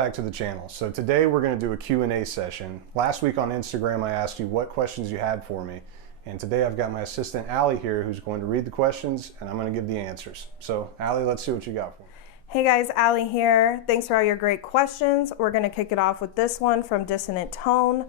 back to the channel. So today we're going to do a Q&A session. Last week on Instagram I asked you what questions you had for me, and today I've got my assistant Allie here who's going to read the questions and I'm going to give the answers. So Allie, let's see what you got for me. Hey guys, Allie here. Thanks for all your great questions. We're going to kick it off with this one from Dissonant Tone.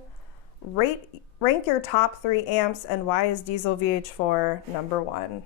Rank your top 3 amps and why is Diesel VH4 number 1?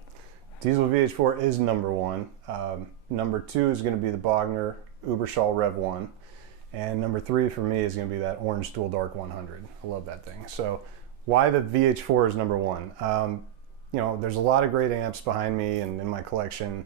Diesel VH4 is number 1. Number 2 is going to be the Bogner Uberschall Rev 1. And number 3 for me is going to be that Orange Dual Dark 100. I love that thing. So why the VH4 is number 1? You know, there's a lot of great amps behind me and in my collection.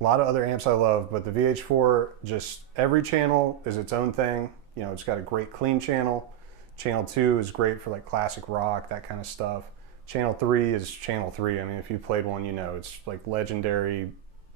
A lot of other amps I love, but the VH4, just every channel is its own thing. You know, it's got a great clean channel. Channel 2 is great for like classic rock, that kind of stuff. Channel 3 is channel 3. I mean, if you played one, you know, it's like legendary,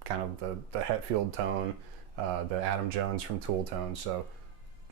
kind of the Hetfield tone, the Adam Jones from Tool tone. So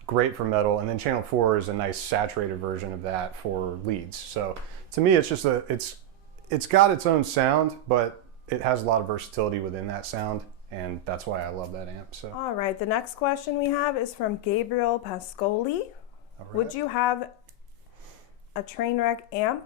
great for metal. And then channel 4 is a nice saturated version of that for leads. So to me, it's just it's got its own sound, but it has a lot of versatility within that sound. And that's why I love that amp. So. All right, the next question we have is from Gabriel Pascoli. Right. Would you have a Trainwreck amp?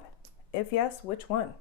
If yes, which one?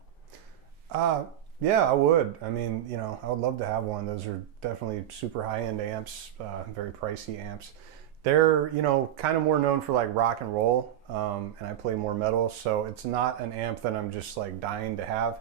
Yeah, I would. I mean, you know, I would love to have one. Those are definitely super high-end amps, very pricey amps. They're, you know, kind of more known for like rock and roll, and I play more metal, so it's not an amp that I'm just like dying to have.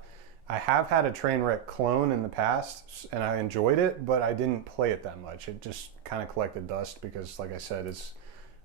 I have had a Trainwreck clone in the past, and I enjoyed it, but I didn't play it that much. It just kind of collected dust because, like I said, it's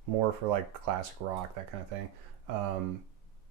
more for like classic rock, that kind of thing.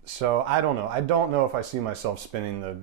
So I don't know. I don't know if I see myself spending the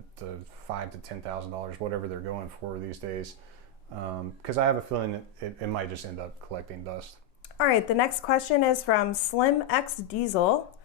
$5,000 to $10,000, whatever they're going for these days, because I have a feeling that it might just end up collecting dust. All right, the next question is from Slim X Diesel.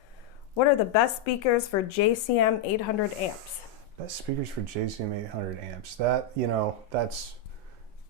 What are the best speakers for JCM 800 amps? Best speakers for JCM 800 amps. That, you know, that's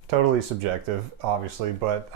totally subjective, obviously, but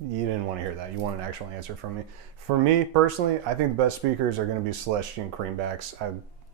you didn't want to hear that. You want an actual answer from me. For me, personally, I think the best speakers are going to be Celestion Creambacks.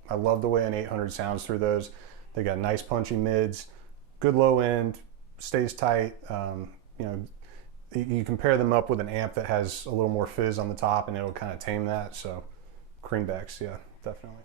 I love the way an 800 sounds through those. They got nice punchy mids, good low end, stays tight. You know, you compare them up with an amp that has a little more fizz on the top and it'll kind of tame that. So Creambacks, yeah, definitely.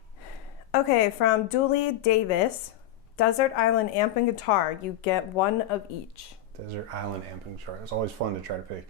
Okay, from Dooley Davis, Desert Island amp and guitar. You get one of each. Desert Island amp and guitar. It's always fun to try to pick.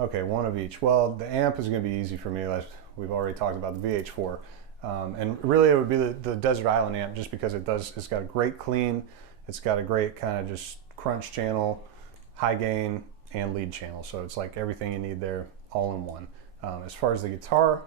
Okay, one of each. Well, the amp is going to be easy for me. We've already talked about the VH4. And really it would be the Desert Island amp just because it's got a great clean, it's got a great kind of just crunch channel, high gain, and lead channel. So it's like everything you need there all in one. As far as the guitar,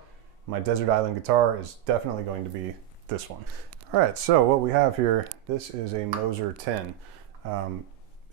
my Desert Island guitar is definitely going to be this one. All right, so what we have here, this is a Moser 10.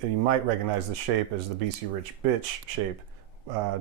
You might recognize the shape as the BC Rich Bitch shape,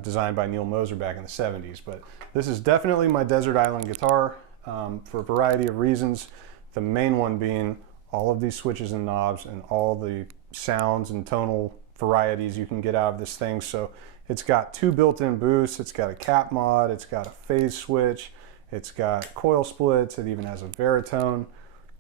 designed by Neil Moser back in the 70s. But this is definitely my Desert Island guitar for a variety of reasons. The main one being all of these switches and knobs and all the sounds and tonal varieties you can get out of this thing. So it's got 2 built-in boosts, it's got a cap mod, it's got a phase switch, it's got coil splits, it even has a baritone.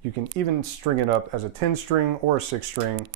You can even string it up as a 10-string or a 6-string.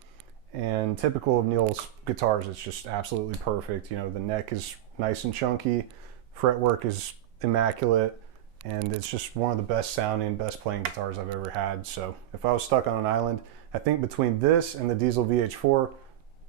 And typical of Neil's guitars, it's just absolutely perfect. You know, the neck is nice and chunky, fretwork is immaculate, and it's just one of the best sounding, best playing guitars I've ever had. So if I was stuck on an island, I think between this and the Diesel VH4,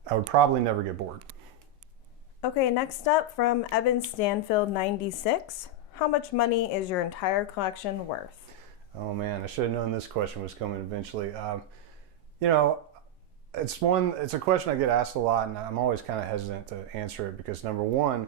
I would probably never get bored. Okay, next up from Evan Stanfield 96. How much money is your entire collection worth? Oh man, I should have known this question was coming eventually. You know, it's a question I get asked a lot, and I'm always kind of hesitant to answer it because number one,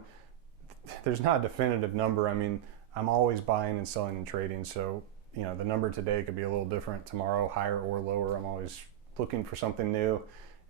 there's not a definitive number. I mean, I'm always buying and selling and trading, so you know, the number today could be a little different tomorrow, higher or lower. I'm always looking for something new,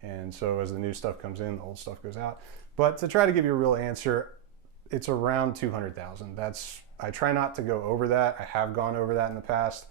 and so as the new stuff comes in, the old stuff goes out. But to try to give you a real answer, it's around 200,000. I try not to go over that. I have gone over that in the past.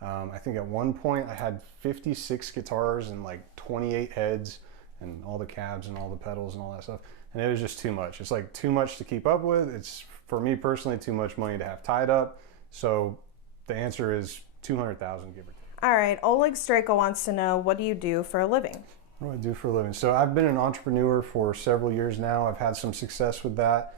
I think at one point I had 56 guitars and like 28 heads and all the cabs and all the pedals and all that stuff. And it was just too much. It's like too much to keep up with. It's, for me personally, too much money to have tied up. So the answer is 200,000, give or take. All right, Oleg Strako wants to know, what do you do for a living? What do I do for a living? So I've been an entrepreneur for several years now. I've had some success with that.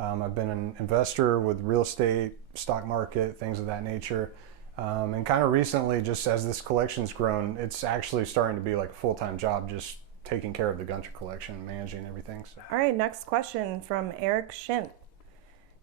I've been an investor with real estate, stock market, things of that nature. And kind of recently, just as this collection's grown, it's actually starting to be like a full-time job, just taking care of the Gunter collection, managing everything. So. All right, next question from Eric Shin.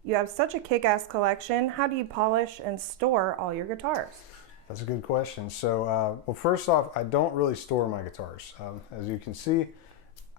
You have such a kick-ass collection. How do you polish and store all your guitars? That's a good question. So, well, first off, I don't really store my guitars. As you can see,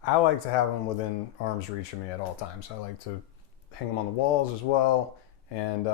I like to have them within arm's reach of me at all times. I like to hang them on the walls as well. And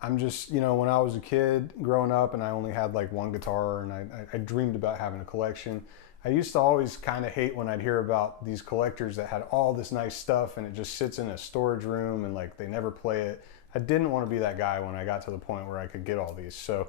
I'm just, you know, when I was a kid growing up and I only had like one guitar and I dreamed about having a collection, I used to always kind of hate when I'd hear about these collectors that had all this nice stuff and it just sits in a storage room and like they never play it. I didn't want to be that guy when I got to the point where I could get all these. So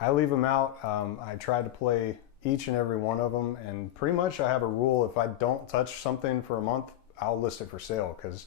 I leave them out. I try to play each and every one of them, and pretty much I have a rule: if I don't touch something for a month, I'll list it for sale, because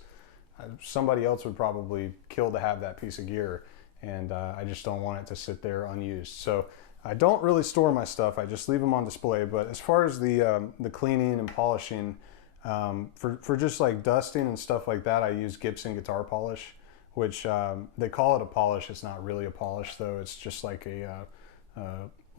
somebody else would probably kill to have that piece of gear, and I just don't want it to sit there unused. So I don't really store my stuff, I just leave them on display. But as far as the cleaning and polishing, for just like dusting and stuff like that, I use Gibson guitar polish, which they call it a polish. It's not really a polish though, it's just like a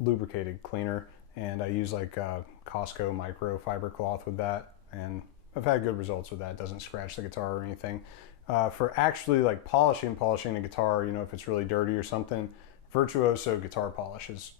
lubricated cleaner. And I use like Costco microfiber cloth with that, and I've had good results with that. It doesn't scratch the guitar or anything. For actually like polishing a guitar, you know, if it's really dirty or something, Virtuoso guitar polish is,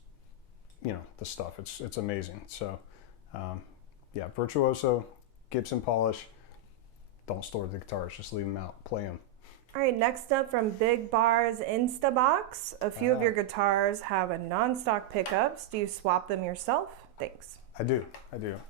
you know, the stuff. It's amazing. So yeah, Virtuoso, Gibson polish. Don't store the guitars, just leave them out, play them. All right, next up from Big Bar's Instabox. A few of your guitars have a non-stock pickups. Do you swap them yourself? Thanks. I do.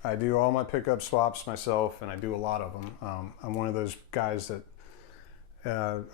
I do all my pickup swaps myself, and I do a lot of them. I'm one of those guys that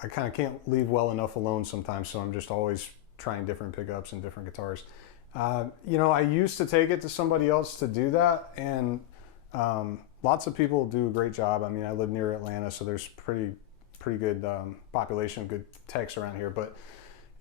I kind of can't leave well enough alone sometimes, so I'm just always trying different pickups and different guitars. You know, I used to take it to somebody else to do that, and lots of people do a great job. I mean, I live near Atlanta, so there's pretty good population of good techs around here, but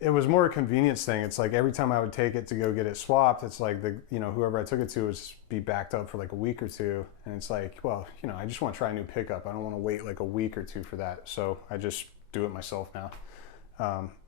it was more a convenience thing. It's like every time I would take it to go get it swapped, it's like whoever I took it to would be backed up for like a week or two, and it's like, well, you know, I just want to try a new pickup. I don't want to wait like a week or two for that, so I just do it myself now,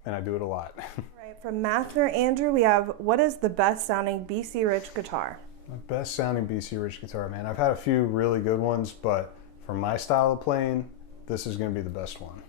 and I do it a lot. Right, from Mathner Andrew, we have, what is the best sounding BC Rich guitar? The best sounding BC Rich guitar, man. I've had a few really good ones, but for my style of playing, this is going to be the best one.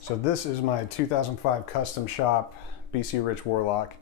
So this is my 2005 custom shop BC Rich Warlock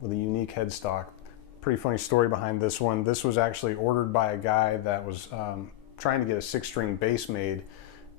with a unique headstock. Pretty funny story behind this one. This was actually ordered by a guy that was trying to get a 6-string bass made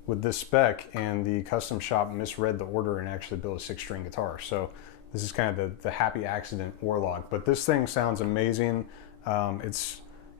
with this spec, and the custom shop misread the order and actually built a 6-string guitar. So this is kind of the happy accident Warlock. But this thing sounds amazing.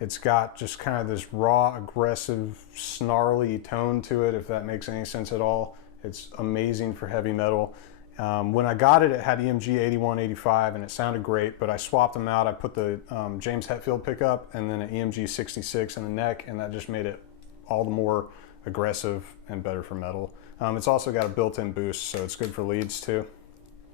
It's got just kind of this raw, aggressive, snarly tone to it, if that makes any sense at all. It's amazing for heavy metal. When I got it, it had EMG 81, 85, and it sounded great, but I swapped them out. I put the James Hetfield pickup and then an EMG 66 in the neck, and that just made it all the more aggressive and better for metal. It's also got a built-in boost, so it's good for leads too.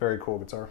Very cool guitar.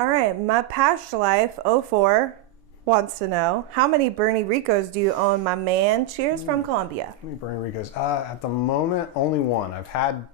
All right, my past life 04 wants to know, how many Berniericos do you own, my man? Cheers from Colombia. How many Berniericos? At the moment, only one. I've had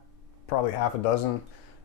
probably half a dozen,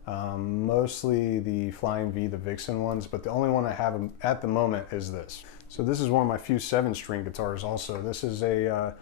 mostly the Flying V, the Vixen ones, but the only one I have at the moment is this. So this is one of my few 7-string guitars also. This is a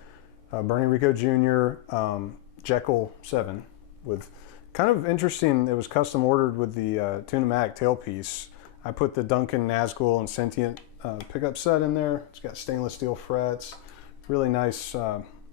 Berniericos Jr. Jekyll 7 with kind of interesting, it was custom ordered with the Tune-o-matic tailpiece. I put the Duncan Nazgul and Sentient pickup set in there. It's got stainless steel frets, really nice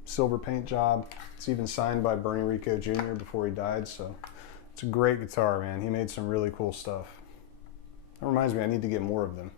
silver paint job. It's even signed by Berniericos Jr. before he died, so it's a great guitar, man. He made some really cool stuff. That reminds me, I need to get more of them.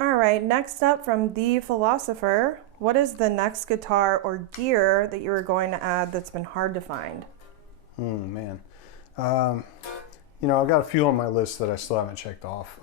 All right, next up from The Philosopher, what is the next guitar or gear that you were going to add that's been hard to find? Man. You know, I've got a few on my list that I still haven't checked off.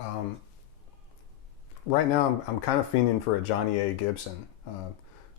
Right now, I'm kind of fiending for a Johnny A. Gibson.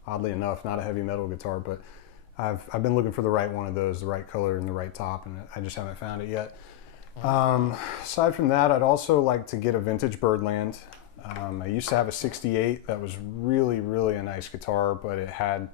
Oddly enough, not a heavy metal guitar, but I've been looking for the right one of those, the right color and the right top, and I just haven't found it yet. Aside from that, I'd also like to get a vintage Birdland. I used to have a 68 that was really, really a nice guitar, but it had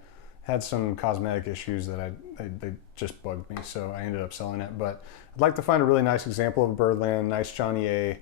had some cosmetic issues that they just bugged me, so I ended up selling it. But I'd like to find a really nice example of a Birdland, nice Johnny A.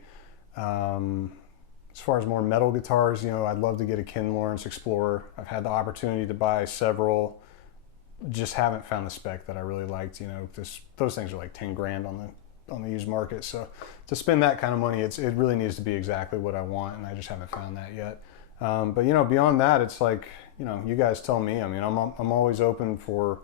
As far as more metal guitars, you know, I'd love to get a Ken Lawrence Explorer. I've had the opportunity to buy several, just haven't found the spec that I really liked. You know, those things are like 10 grand on the used market. So to spend that kind of money, it really needs to be exactly what I want, and I just haven't found that yet. But you know, beyond that, it's like, you know, you guys tell me. I mean, I'm always open for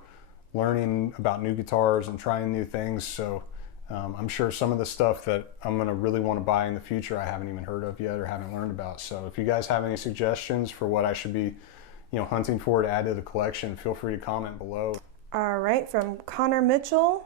learning about new guitars and trying new things. So I'm sure some of the stuff that I'm gonna really want to buy in the future I haven't even heard of yet or haven't learned about. So if you guys have any suggestions for what I should be, you know, hunting for to add to the collection, feel free to comment below. All right, from Connor Mitchell,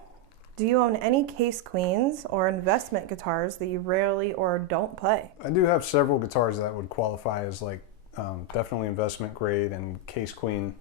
do you own any Case Queens or investment guitars that you rarely or don't play? I do have several guitars that would qualify as like definitely investment grade and Case Queen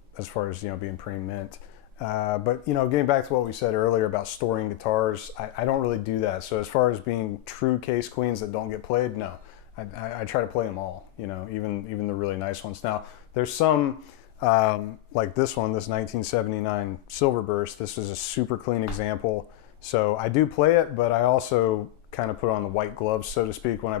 as far as, you know, being pre-mint. But, you know, getting back to what we said earlier about storing guitars, I don't really do that. So as far as being true Case Queens that don't get played, no. I try to play them all, you know, even the really nice ones. Now, there's some, like this one, this 1979 Silverburst. This is a super clean example. So I do play it, but I also kind of put on the white gloves, so to speak, when I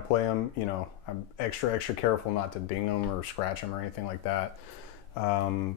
play them. You know, I'm extra careful not to ding them or scratch them or anything like that. Trying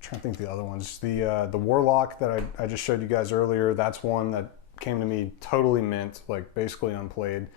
to think of the other ones. The Warlock that I just showed you guys earlier, that's one that came to me totally mint, like basically unplayed.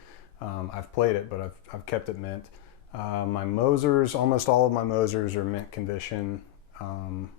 I've played it, but I've kept it mint. My Mosers, almost all of my Mosers are mint condition. Trying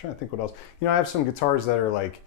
to think what else. You know, I have some guitars that are like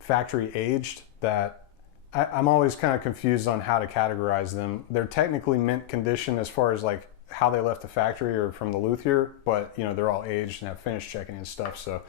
factory aged that I'm always kind of confused on how to categorize them. They're technically mint condition as far as like how they left the factory or from the luthier, but you know, they're all aged and have finish checking and stuff. So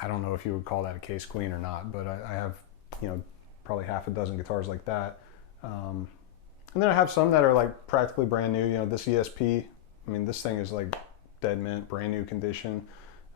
I don't know if you would call that a Case Queen or not, but I have, you know, probably half a dozen guitars like that. And then I have some that are like practically brand new. You know, this ESP, I mean, this thing is like dead mint, brand new condition.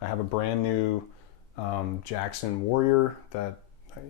I have a brand new Jackson Warrior that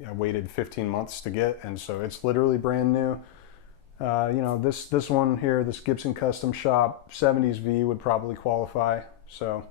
I waited 15 months to get, and so it's literally brand new. You know, this one here, this Gibson Custom Shop 70s V would probably qualify. So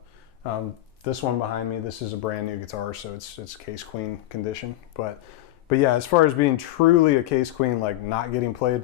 this one behind me, this is a brand new guitar, so it's Case Queen condition. But yeah, as far as being truly a Case Queen, like not getting played,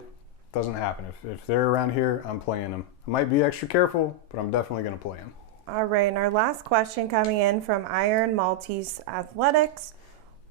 doesn't happen. If they're around here, I'm playing them. I might be extra careful, but I'm definitely going to play them. All right, and our last question coming in from Iron Maltese Athletics.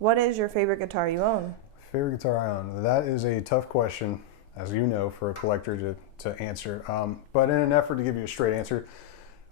What is your favorite guitar you own? Favorite guitar I own? That is a tough question, as you know, for a collector to answer. But in an effort to give you a straight answer,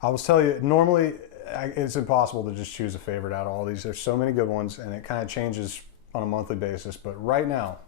I will tell you, normally it's impossible to just choose a favorite out of all these. There's so many good ones, and it kind of changes on a monthly basis. But right now,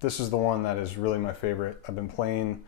this is the one that is really my favorite. I've been playing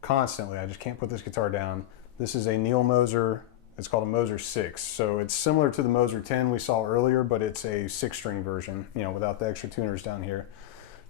constantly. I just can't put this guitar down. This is a Neil Moser. It's called a Moser 6. So it's similar to the Moser 10 we saw earlier, but it's a 6-string version, you know, without the extra tuners down here.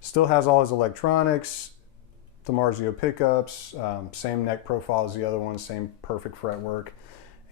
Still has all his electronics, the Marzio pickups, same neck profile as the other one, same perfect fretwork.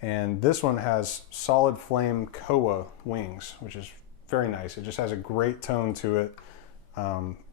And this one has solid flame Koa wings, which is very nice. It just has a great tone to it.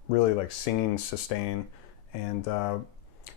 Really like singing sustain. And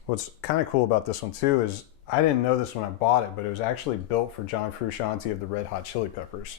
what's kind of cool about this one too is I didn't know this when I bought it, but it was actually built for John Frusciante of the Red Hot Chili Peppers.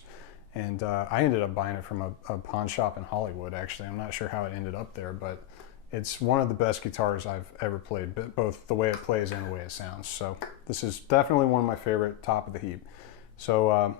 And I ended up buying it from a pawn shop in Hollywood, actually. I'm not sure how it ended up there, but it's one of the best guitars I've ever played, both the way it plays and the way it sounds. So this is definitely one of my favorite, top of the heap. So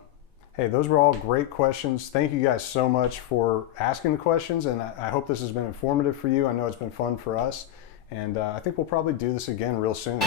hey, those were all great questions. Thank you guys so much for asking the questions, and I hope this has been informative for you. I know it's been fun for us, and I think we'll probably do this again real soon.